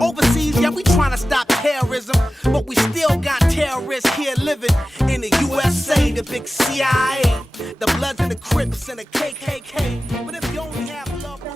Overseas, yeah, we trying to stop terrorism, but we still got terrorists here living in the USA, the big CIA, the Bloods and the Crips and the KKK. But if you only have love for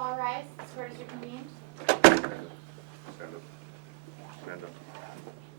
All rise. This court is reconvened. Stand up. Stand up.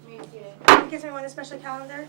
May be seated. Because everyone, the special calendar,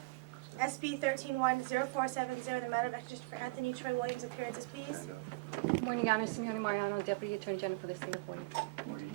SB 13-10470, the matter of extradition for Anthony Troy Williams appearances, please. Stand up. Good morning, Honor. Simeone Mariano, Deputy Attorney General for the State of Hawaii. Morning.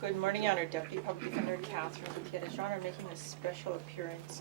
Good morning, Your Honor. Deputy Public Defender Catherine Gutierrez. Your Honor, making a special appearance,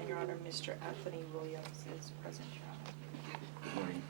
and Your Honor, Mr. Anthony Williams is present, Your Honor. Good morning.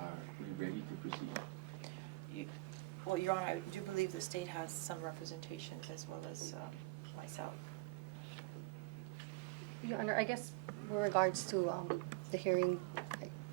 Are we ready to proceed? Well, Your Honor, I do believe the state has some representations as well as myself. Your Honor, I guess with regards to the hearing,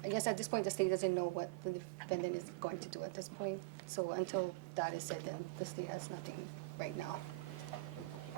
I guess at this point the state doesn't know what the defendant is going to do at this point. So until that is said, then the state has nothing right now.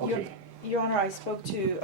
Okay. Your Honor, I spoke to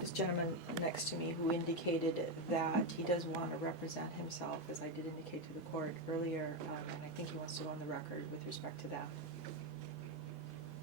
this gentleman next to me who indicated that he does want to represent himself, as I did indicate to the court earlier, and I think he wants to go on the record with respect to that.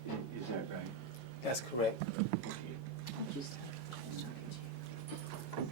Is that right? That's correct. Okay. Just talking to you.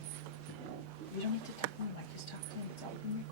You don't need to talk to me like just talk to me. It's all being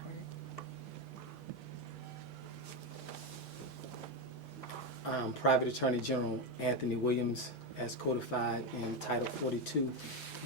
recorded. Private Attorney General Anthony Williams, as codified in Title 42,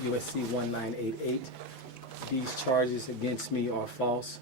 USC 1988. These charges against me are false.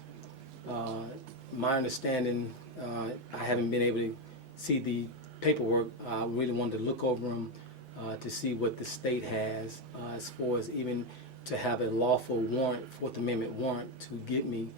My understanding, I haven't been able to see the paperwork. I really wanted to look over them to see what the state has as far as even to have a lawful warrant, Fourth Amendment warrant to get me,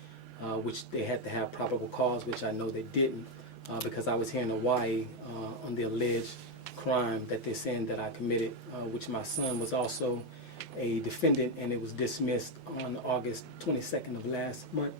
which they had to have probable cause, which I know they didn't. Because I was here in Hawaii on the alleged crime that they're saying that I committed, which my son was also a defendant, and it was dismissed on August 22nd of last month.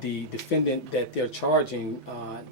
The defendant that they're charging,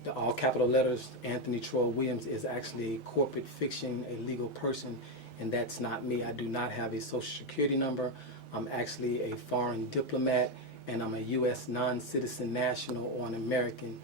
the all capital letters, Anthony Troy Williams, is actually a corporate fiction, a legal person, and that's not me. I do not have a social security number. I'm actually a foreign diplomat, and I'm a U.S. non-citizen national or an American.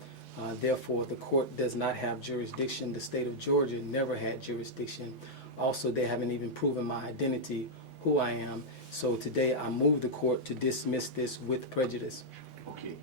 Therefore, the court does not have jurisdiction. The state of Georgia never had jurisdiction. Also, they haven't even proven my identity, who I am. So today, I move the court to dismiss this with prejudice. Okay.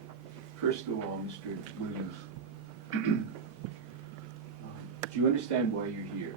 First of all, Mr. Williams, do you understand why you're here?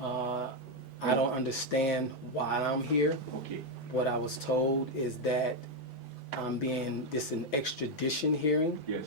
I don't understand why I'm here. Okay. What I was told is that it's an extradition hearing. Yes.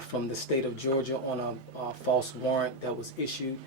From the state of Georgia on a false warrant that was issued,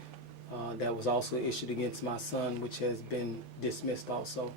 that was also issued against my son, which has been dismissed also.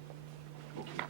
Okay.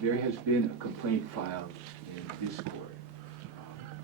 There has been a complaint filed in this court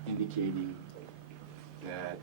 indicating that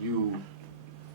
you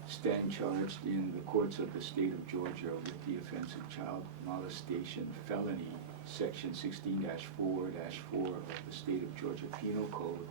stand charged in the courts of the state of Georgia with the offense of child molestation felony, section 16-4-4 of the state of Georgia Penal Code,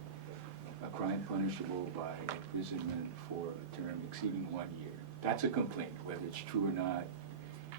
a crime punishable by imprisonment for a term exceeding 1 year. That's a complaint. Whether it's true or not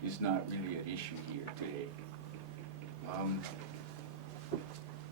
is not really an issue here today.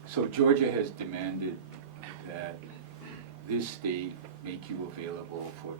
So Georgia has demanded that this state make you available for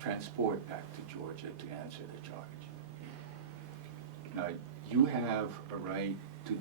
transport back to Georgia to answer the charge. Now, you have a right to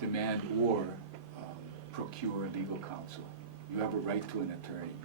demand or procure legal counsel. You have a right to an attorney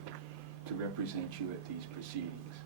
to represent you at these proceedings.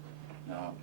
Now,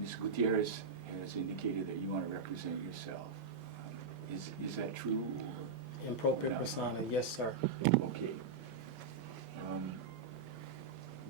Ms. Gutierrez has indicated that you want to represent yourself. Is that true? Or In propria not? persona, yes, sir. Okay.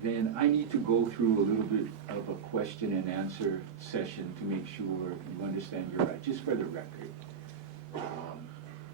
Then I need to go through a little bit of a question and answer session to make sure you understand your right, just for the record,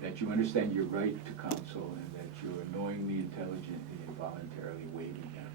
that you understand your right to counsel and that you're knowingly, intelligently, and voluntarily waiving that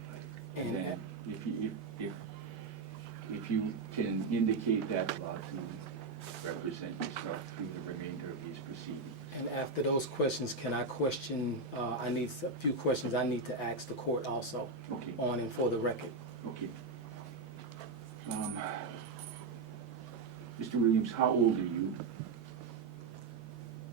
indicate that law to represent yourself through the remainder of these proceedings. And after those questions, can I question, I need a few questions I need to ask the court also, Okay. on and for the record. Okay. Mr. Williams, how old are you?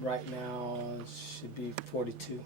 Right now, it should be 42.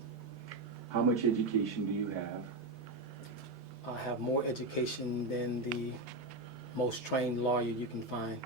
How much education do you have? I have more education than the most trained lawyer you can find.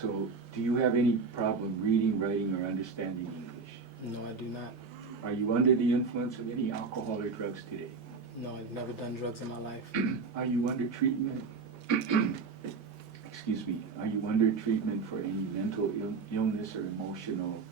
So, do you have any problem reading, writing, or understanding English? No, I do not. Are you under the influence of any alcohol or drugs today? No, I've never done drugs in my life. Are you under treatment? Excuse me. Are you under treatment for any mental illness or emotional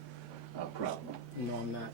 problem? No, I'm not.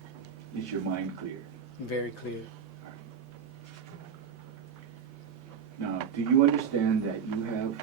Is your mind clear? Very clear. Now, do you understand that you have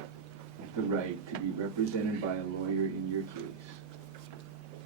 the right to be represented by a lawyer in your case?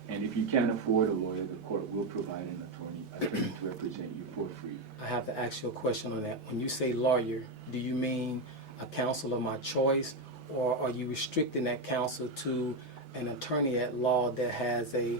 And if you can't afford a lawyer, the court will provide an attorney to represent you for free. I have to ask you a question on that. When you say lawyer, do you mean a counsel of my choice, or are you restricting that counsel to an attorney at law that has a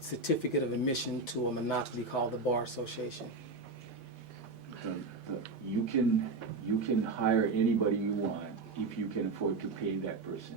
certificate of admission to a monopoly called the Bar Association? You can hire anybody you want if you can afford to pay that person.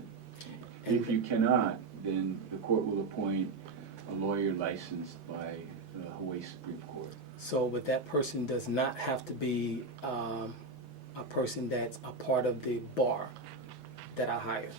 If you cannot, then the court will appoint a lawyer licensed by the Hawaii Supreme Court. So, but that person does not have to be a person that's a part of the bar that I hire.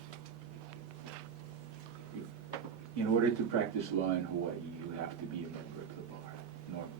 In order to practice law in Hawaii, you have to be a member of the bar, normally.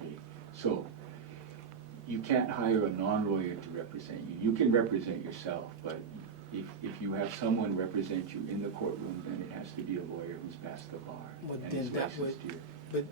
Okay? So, you can't hire a non-lawyer to represent you. You can represent yourself, but if you have someone represent you in the courtroom, then it has to be a lawyer who's passed the bar Well, and then is that would, licensed here. but,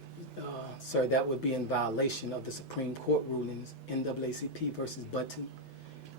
sir, that would be in violation of the Supreme Court rulings, NAACP versus Button,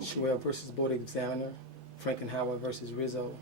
Schwell versus Board Examiner, Frankenhauer versus Rizzo,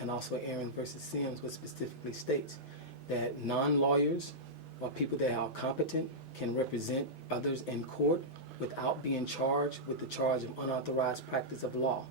and also Aaron versus Sims, which specifically states that non-lawyers or people that are competent can represent others in court without being charged with the charge of unauthorized practice of law.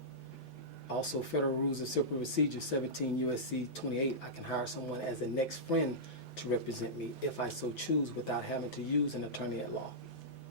Also, Federal Rules of Civil Procedure 17 U.S.C. 28, I can hire someone as a next friend to represent me if I so choose without having to use an attorney at law.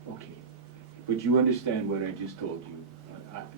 Okay, but you understand what I just told you.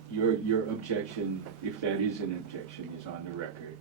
Your objection, if that is an objection, is on the record.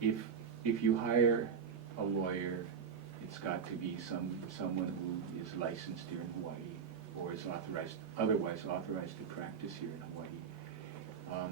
If you hire a lawyer, it's got to be someone who is licensed here in Hawaii or is otherwise authorized to practice here in Hawaii.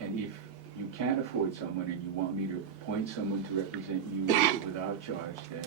And if you can't afford someone and you want me to appoint someone to represent you without charge, then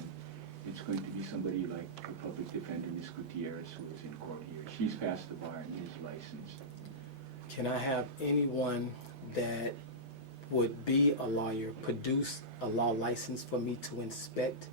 it's going to be somebody like the public defender, Ms. Gutierrez, who is in court here. She's passed the bar and is licensed. Can I have anyone that would be a lawyer produce a law license for me to inspect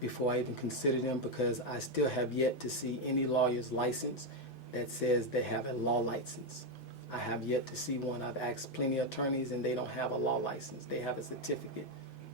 before I even consider them? Because I still have yet to see any lawyer's license that says they have a law license. I have yet to see one. I've asked plenty of attorneys and they don't have a law license. They have a certificate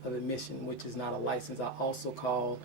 of admission, which is not a license. I also called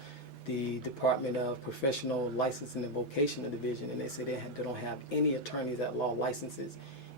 the Department of Professional Licensing and Vocational Division, and they say they don't have any attorneys at law licenses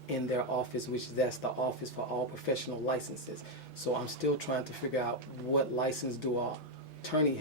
in their office, that's the office for all professional licenses. So I'm still trying to figure out what license do an attorney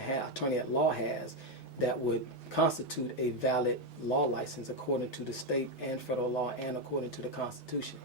at law has that would constitute a valid law license according to the state and federal law and according to the Constitution.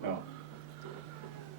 Well,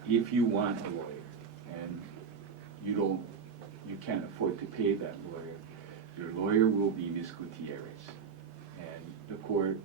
if you want a lawyer and you can't afford to pay that lawyer, your lawyer will be Ms. Gutierrez. And the court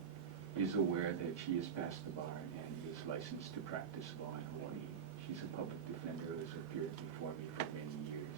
is aware that she has passed the bar and is licensed to practice law in Hawaii. She's a public defender who has appeared before me for many years.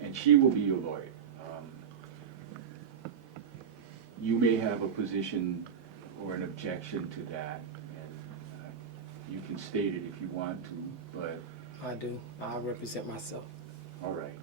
And she will be your lawyer. You may have a position or an objection to that, and you can state it if you want to, but... I do. I represent myself. All right.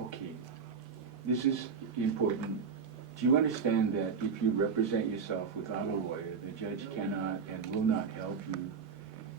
Okay. This is important. Do you understand that if you represent yourself without a lawyer, the judge cannot and will not help you,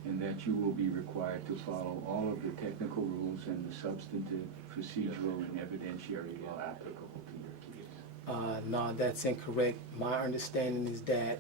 and that you will be required to follow all of the technical rules and the substantive, procedural, and evidentiary law applicable to your case? No, that's incorrect. My understanding is that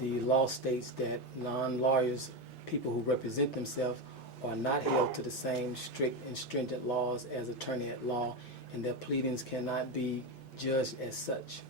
the law states that non-lawyers, people who represent themselves, are not held to the same strict and stringent laws as attorney at law, and their pleadings cannot be judged as such.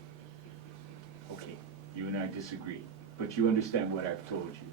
Okay, you and I disagree, but you understand what I've told you.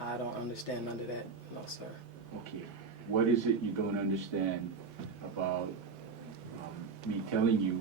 I don't understand under that, no, sir. Okay, what is it you don't understand about me telling you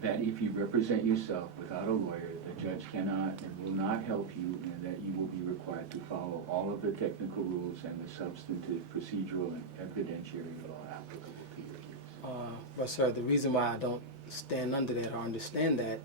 that if you represent yourself without a lawyer, the judge cannot and will not help you, and that you will be required to follow all of the technical rules and the substantive, procedural, and evidentiary law applicable to your case? Well, sir, the reason why I don't stand under that or understand that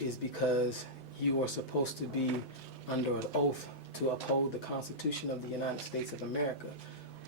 is because you are supposed to be under an oath to uphold the Constitution of the United States of America,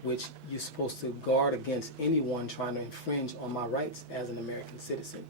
which you're supposed to guard against anyone trying to infringe on my rights as an American citizen.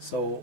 So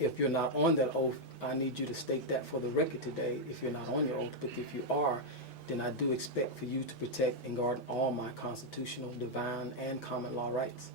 if you're not on that oath, I need you to state that for the record today if you're not on your oath. But if you are, then I do expect for you to protect and guard all my constitutional, divine, and common law rights.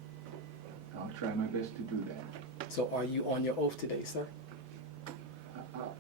I'll try my best to do that. So are you on your oath today, sir?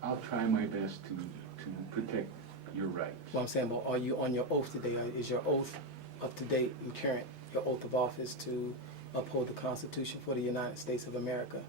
I'll try my best to protect your rights. Well, I'm saying, well, are you on your oath today? Is your oath up to date and current, your oath of office to uphold the Constitution for the United States of America?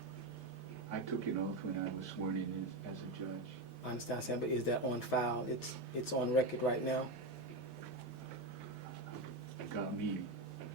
I took an oath when I was sworn in as a judge. I understand, Sam, but is that on file? It's on record right now? It got me,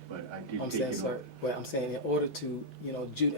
but I did I'm take saying, an sir, oath. well, I'm saying in order to,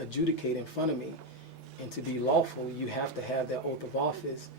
adjudicate in front of me and to be lawful, you have to have that oath of office,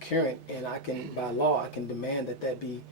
current, and I can, by law, I can demand that be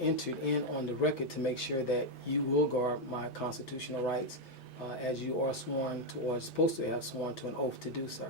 entered in on the record to make sure that you will guard my constitutional rights as you are sworn to, or supposed to have sworn to an oath to do, sir.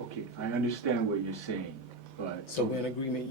Okay, I understand what you're saying, but... So we're in agreement,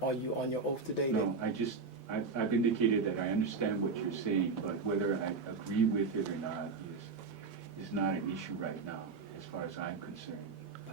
are you on your oath today? No, I've indicated that I understand what you're saying, but whether I agree with it or not is not an issue right now, as far as I'm concerned.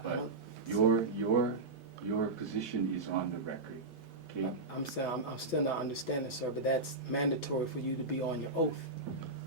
But your position is on the record, okay? I'm saying, I'm still not understanding, sir, but that's mandatory for you to be on your oath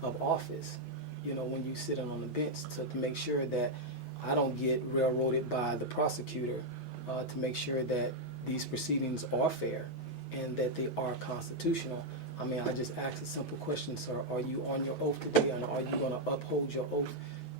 of office, when you sit on the bench, so to make sure that I don't get railroaded by the prosecutor, to make sure that these proceedings are fair and that they are constitutional. I mean, I just asked a simple question, sir. Are you on your oath today, and are you going to uphold your oath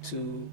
to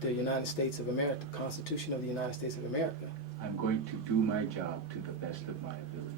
the United States of America, the Constitution of the United States of America? I'm going to do my job to the best of my ability.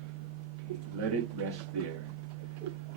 Okay, let it rest there.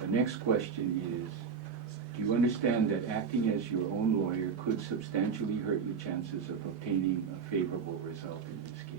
The next question is, do you understand that acting as your own lawyer could substantially hurt your chances of obtaining a favorable result in this case?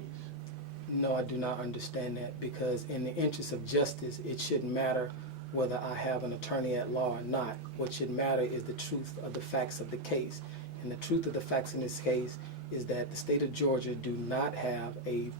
No, I do not understand that, because in the interest of justice, it shouldn't matter whether I have an attorney at law or not. What should matter is the truth of the facts of the case. And the truth of the facts in this case is that the state of Georgia do not have a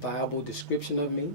viable description of me.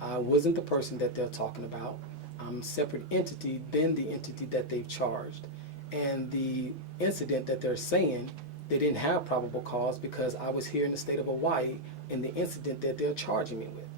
I wasn't the person that they're talking about. I'm a separate entity than the entity that they've charged. And the incident that they're saying, they didn't have probable cause because I was here in the state of Hawaii in the incident that they're charging me with.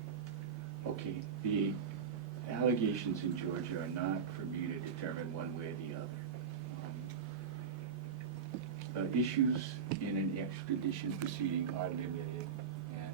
Okay, the allegations in Georgia are not for me to determine one way or the other. The issues in an extradition proceeding are limited, and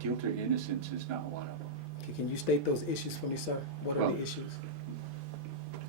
guilt or innocence is not one of them. Okay, can you state those issues for me, sir? What are Well, the issues?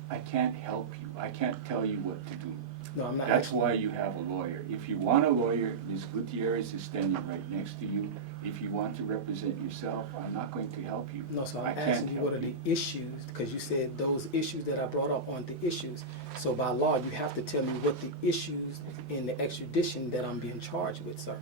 I can't help you. I can't tell you what to do. No, I'm not That's asking. why you have a lawyer. If you want a lawyer, Ms. Gutierrez is standing right next to you. If you want to represent yourself, I'm not going to help you. No, so I I'm can't asking you help what are the issues, because you said those issues that I brought up aren't the issues. So by law, you have to tell me what the issues in the extradition that I'm being charged with, sir.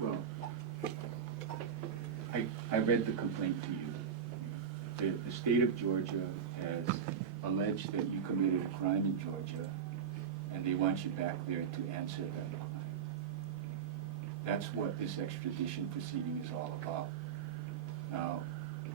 Well, I read the complaint to you. The state of Georgia has alleged that you committed a crime in Georgia, and they want you back there to answer that crime. That's what this extradition proceeding is all about. Now,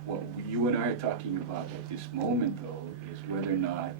what you and I are talking about at this moment, though, is whether or not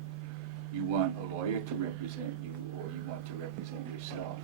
you want a lawyer to represent you or you want to represent yourself.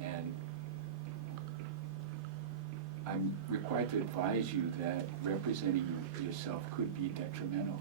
And I'm required to advise you that representing yourself could be detrimental.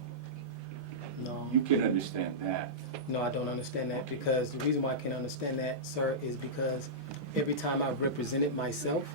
No, You can understand that. No, I don't understand that, because the reason why I can understand that, sir, is because every time I've represented myself,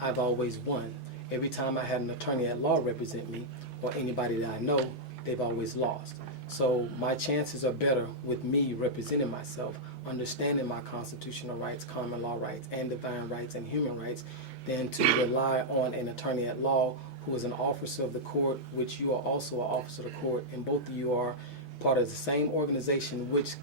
I've always won. Every time I had an attorney at law represent me, or anybody that I know, they've always lost. So my chances are better with me representing myself, understanding my constitutional rights, common law rights, and divine rights and human rights, than to rely on an attorney at law who is an officer of the court, which you are also an officer of the court, and both of you are part of the same organization, which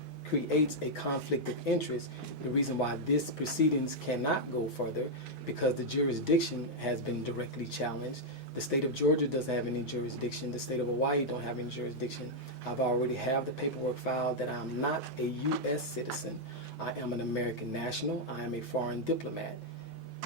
creates a conflict of interest. The reason why this proceedings cannot go further, because the jurisdiction has been directly challenged. The state of Georgia doesn't have any jurisdiction. The state of Hawaii don't have any jurisdiction. I've already have the paperwork filed that I'm not a U.S. citizen. I am an American national. I am a foreign diplomat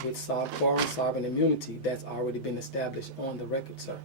with foreign sovereign immunity. That's already been established on the record, sir.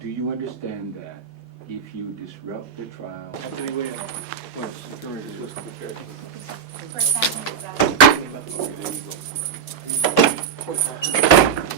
Do you understand that if you disrupt the trial? First time is that.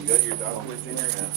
You got your documents in your hand?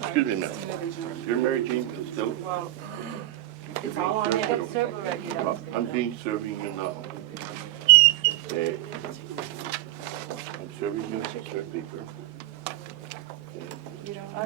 Excuse me, ma'am. You're Mary Jane Costello? Well, it's all on it. I'm being serving you now. I'm serving you a paper.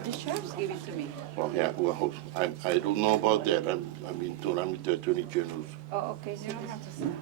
The sheriff gave it to me. Oh, yeah, well, I don't know about that. I'm being told I'm with the Attorney General's. Oh, okay, so you don't have to sign.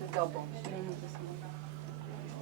It's a double. You don't have to sign.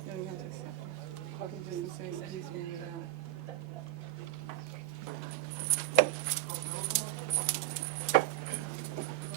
You don't have to accept it. Okay, just say, please read it out.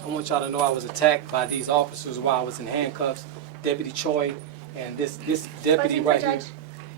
I want y'all to know I was attacked by these officers while I was in handcuffs. Deputy Choi and this deputy Buzzing for right here. judge.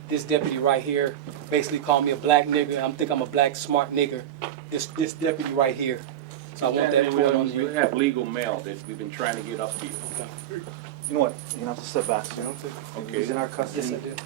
This deputy right here basically called me a black nigger. I think I'm a black smart nigger. This deputy right here. So I want that Anthony point on Williams, you the have legal mail that we've been trying to get up to you. You know what? You're gonna have to step back. Okay. He's in our custody. Yes, I do.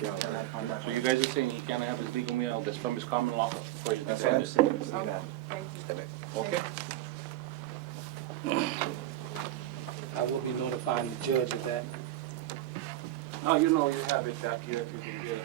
So you guys are saying he can't have his legal mail that's from his common law for his That's what I'm defendant? saying. Leave that. Okay. I will be notifying the judge of that. Now you know you have it back here if you can get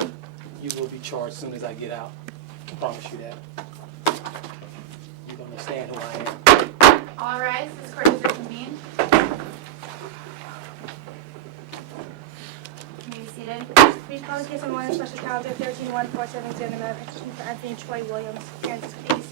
it. You will be charged as soon as I get out. I promise you that. You don't understand who I am. All rise, this court is reconvened. May be seated. Please call the case on one special calendar 13-1470, the matter of execution for Anthony Troy Williams. Appearances, please.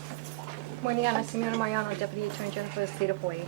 Morning, Ana Simeona Mariano, Deputy Attorney General for the State of Hawaii.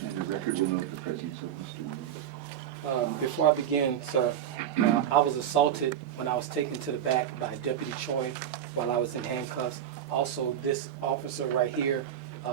And the record will note the presence of Mr. Williams. Before I begin, sir, I was assaulted when I was taken to the back by Deputy Choi while I was in handcuffs. Also, this officer right here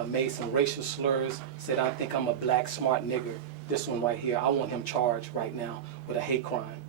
made some racial slurs, said I think I'm a black smart nigger. This one right here, I want him charged right now with a hate crime.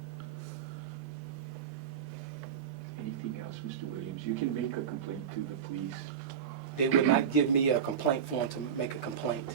Anything else, Mr. Williams? You can make a complaint to the police. They would not give me a complaint form to make a complaint.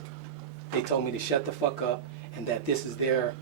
They told me to shut the fuck up and that this is their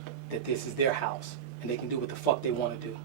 house and they can do what the fuck they want to do.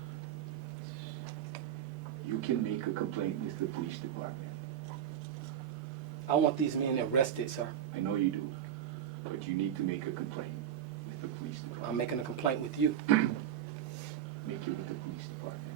You can make a complaint with the police department. I want these men arrested, sir. I know you do, but you need to make a complaint with the police department. I'm making a complaint with you. Make it with the police department.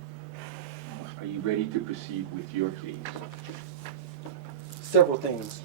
Are you ready to proceed with your case? Several things.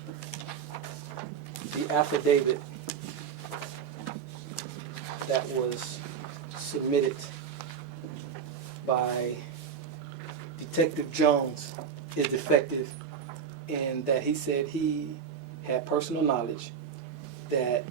The affidavit that was submitted by Detective Jones is defective in that he said he had personal knowledge that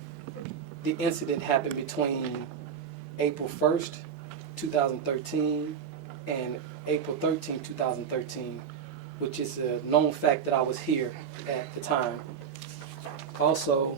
the incident happened between April 1st, 2013 and April 13, 2013, which is a known fact that I was here at the time. Also,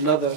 another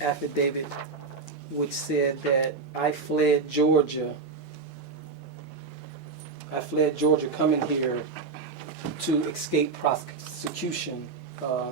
affidavit which said that I fled Georgia coming here to escape prosecution.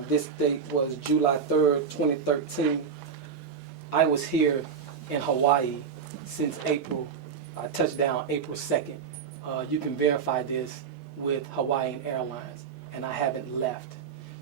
This date was July 3rd, 2013. I was here in Hawaii since April. I touched down April 2nd. You can verify this with Hawaiian Airlines, and I haven't left.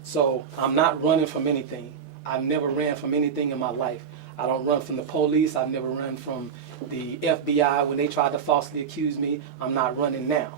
So I'm not running from anything. I've never ran from anything in my life. I don't run from the police. I've never run from the FBI when they tried to falsely accuse me. I'm not running now.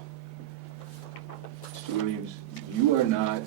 Mr. Williams, you are not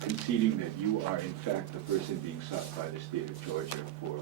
conceding that you are in fact the person being sought by the state of Georgia for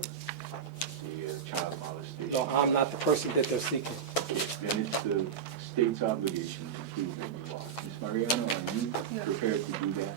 the child molestation. No, I'm not the person that they're seeking. Okay, then it's the state's obligation to prove that you are. Ms. Mariano, are you prepared to do that?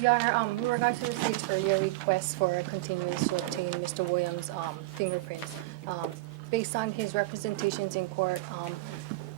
Your Honor, with regard to the state's earlier request for a continuance to obtain Mr. Williams' fingerprints, based on his representations in court,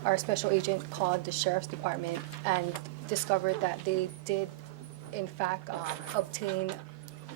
our special agent called the sheriff's department and discovered that they did, in fact, obtain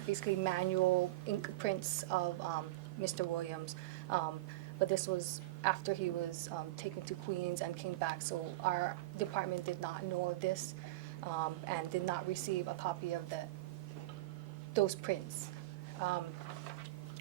basically manual ink prints of Mr. Williams. But this was after he was taken to Queens and came back, so our department did not know of this. And did not receive a copy of those prints.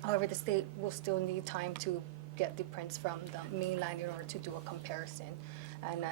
However, the state will still need time to get the prints from the mainland in order to do a comparison. And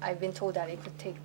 I've been told that it could take,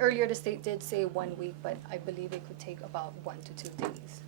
earlier the state did say 1 week, but I believe it could take about 1 to 2 days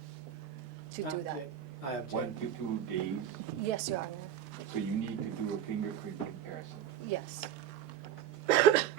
to do that. I object. 1 to 2 days, Yes, Your Honor. so you need to do a fingerprint comparison. Yes.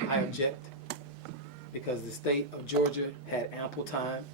I object, because the state of Georgia had ample time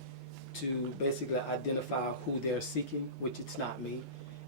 to basically identify who they're seeking, which it's not me.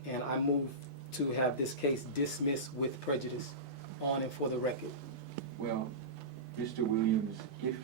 And I move to have this case dismissed with prejudice on and for the record. Well, Mr. Williams, if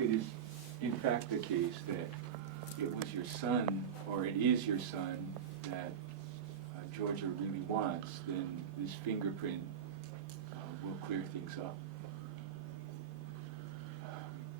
it is in fact the case that it was your son, or it is your son, that Georgia really wants, then this fingerprint will clear things up.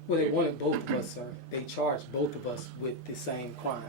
Well, they wanted both of us, sir. They charged both of us with the same crime,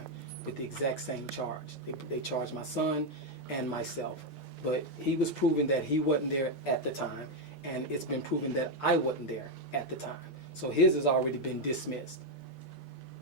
with the exact same charge. They charged my son and myself. But he was proving that he wasn't there at the time, and it's been proven that I wasn't there at the time. So his has already been dismissed.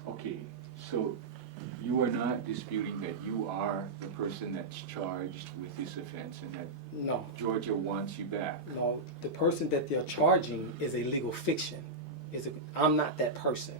Okay, so you are not disputing that you are the person that's charged with this offense and that No, Georgia wants you back? no. The person that they're charging is a legal fiction. I'm not that person.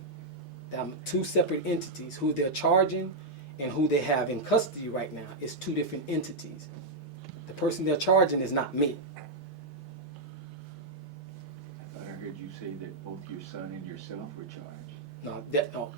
I'm two separate entities. Who they're charging and who they have in custody right now is two different entities. The person they're charging is not me. I thought I heard you say that both your son and yourself were charged. No,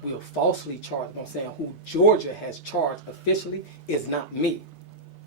we are falsely charged. I'm saying who Georgia has charged officially is not me.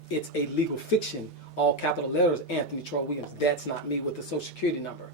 It's a legal fiction, all capital letters, Anthony Troy Williams. That's not me with a social security number.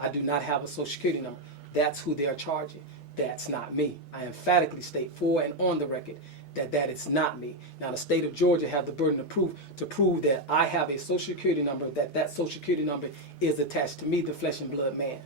I do not have a social security number. That's who they are charging. That's not me. I emphatically state for and on the record that is not me. Now the state of Georgia have the burden of proof to prove that I have a social security number, that social security number is attached to me, the flesh and blood man.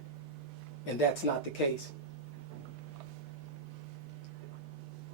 And that's not the case.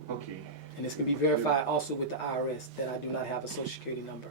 Okay. And this can be verified also with the IRS that I do not have a social security number.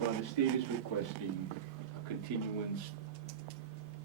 Well, the state is requesting a continuance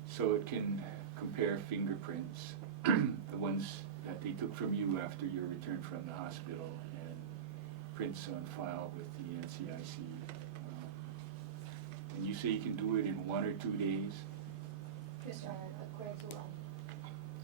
so it can compare fingerprints, the ones that they took from you after your return from the hospital, and prints on file with the NCIC. And you say you can do it in 1 or 2 days? Yes, Your Honor, according to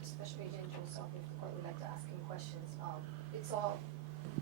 Special Agent Joseph, if the court would like to ask him questions, it's all,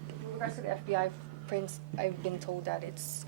with regards to the FBI prints, I've been told that it's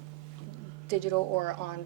digital or on,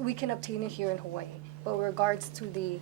we can obtain it here in Hawaii. But with regards to the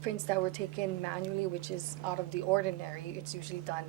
prints that were taken manually, which is out of the ordinary, it's usually done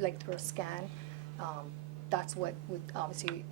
like through a scan. That's what would obviously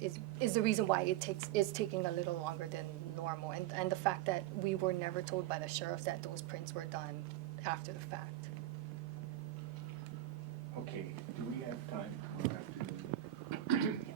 is the reason why it's taking a little longer than normal, and the fact that we were never told by the sheriff that those prints were done after the fact. Okay, do we have time tomorrow afternoon?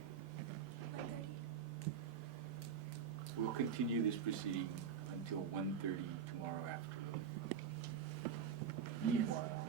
We'll continue this proceeding until 1:30 tomorrow afternoon. Meanwhile,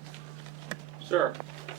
Sir,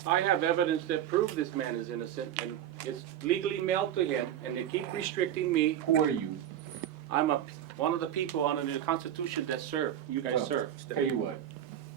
I have evidence that proves this man is innocent, and it's legally mailed to him, and they keep restricting me. who are you? I'm one of the people under the Constitution that serve, you guys Well, serve. Tell you what,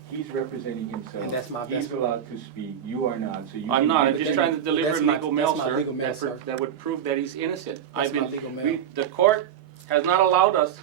He's representing himself. And that's my He's best- allowed to speak, you are not, so you. I'm can not, give I'm it just to trying him. to deliver That's my- legal mail, that's my sir. legal mail, that pro- sir. That would prove that he's innocent. That's I've my been, legal mail. the court has not allowed us,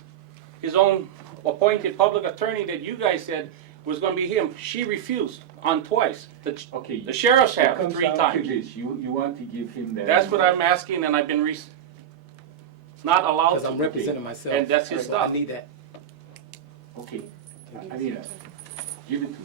his own appointed public attorney that you guys said was gonna be him, she refused on twice. Okay. The sheriffs It have comes 3 down to times. this, you want to give him that. That's what I'm asking, and I've been not allowed Because I'm to. representing myself. And that's his So stuff. I need that. Okay, I mean, give it to me.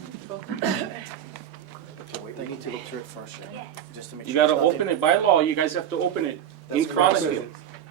They need to look through it first, yeah, just to make sure. You gotta it's nothing- open it by law, you guys have to open it in That's correct. Chronicle.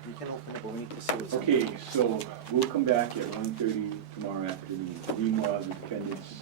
You can open it, but we need to see what's. in Okay, there. so we'll come back at 1:30 tomorrow afternoon. Meanwhile, the defendant's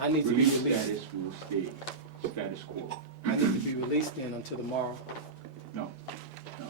I need to be release released. status will stay status quo. I need to be released then until tomorrow. No, no.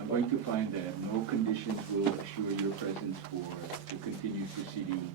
I'm going to find that no conditions will assure your presence for the continued proceeding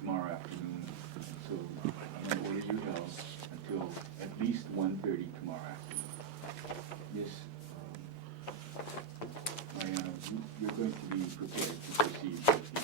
tomorrow afternoon. So I'm going to order you held until at least 1:30 tomorrow afternoon. Yes, Mariano, you're going to be prepared to proceed with the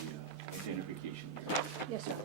identification here. Yes, sir.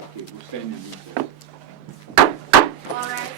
Okay, we'll stand in recess. All right.